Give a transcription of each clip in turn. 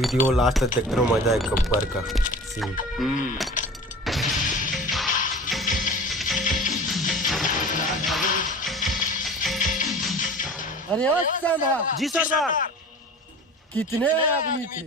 Video last तक देखते रहो, मजा है गब्बर का सीन। अरे ओ सरदार, जी सरदार। कितने आदमी थे?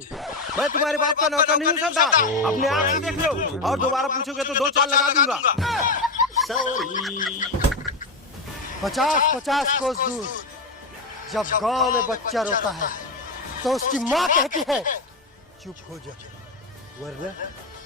मैं तुम्हारे बाप का नौकर नहीं हूँ सरदार, अपने आप से देख लो और दोबारा पूछोगे तो 2-4 लगा दूंगा। 50-50 कोस दूर जब गांव में बच्चा रोता है तो उसकी माँ कहती है चुप हो जा, वरना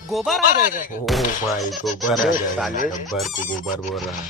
गोबर आ जाएगा। ओ भाई गोबर आ जाएगा, गब्बर को गोबर बोल रहा है।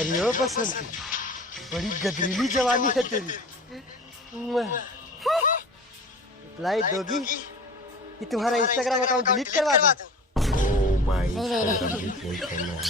अरे ओ बसंती, बड़ी गदरीली जवानी है तेरी। रिप्लाई दोगी कि तुम्हारा इंस्टाग्राम अकाउंट डिलीट करवा दूं? ओ भाई इंस्टाग्राम डिलीट नहीं करना है।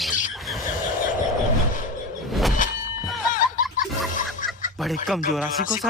बड़े कमजोर राशि को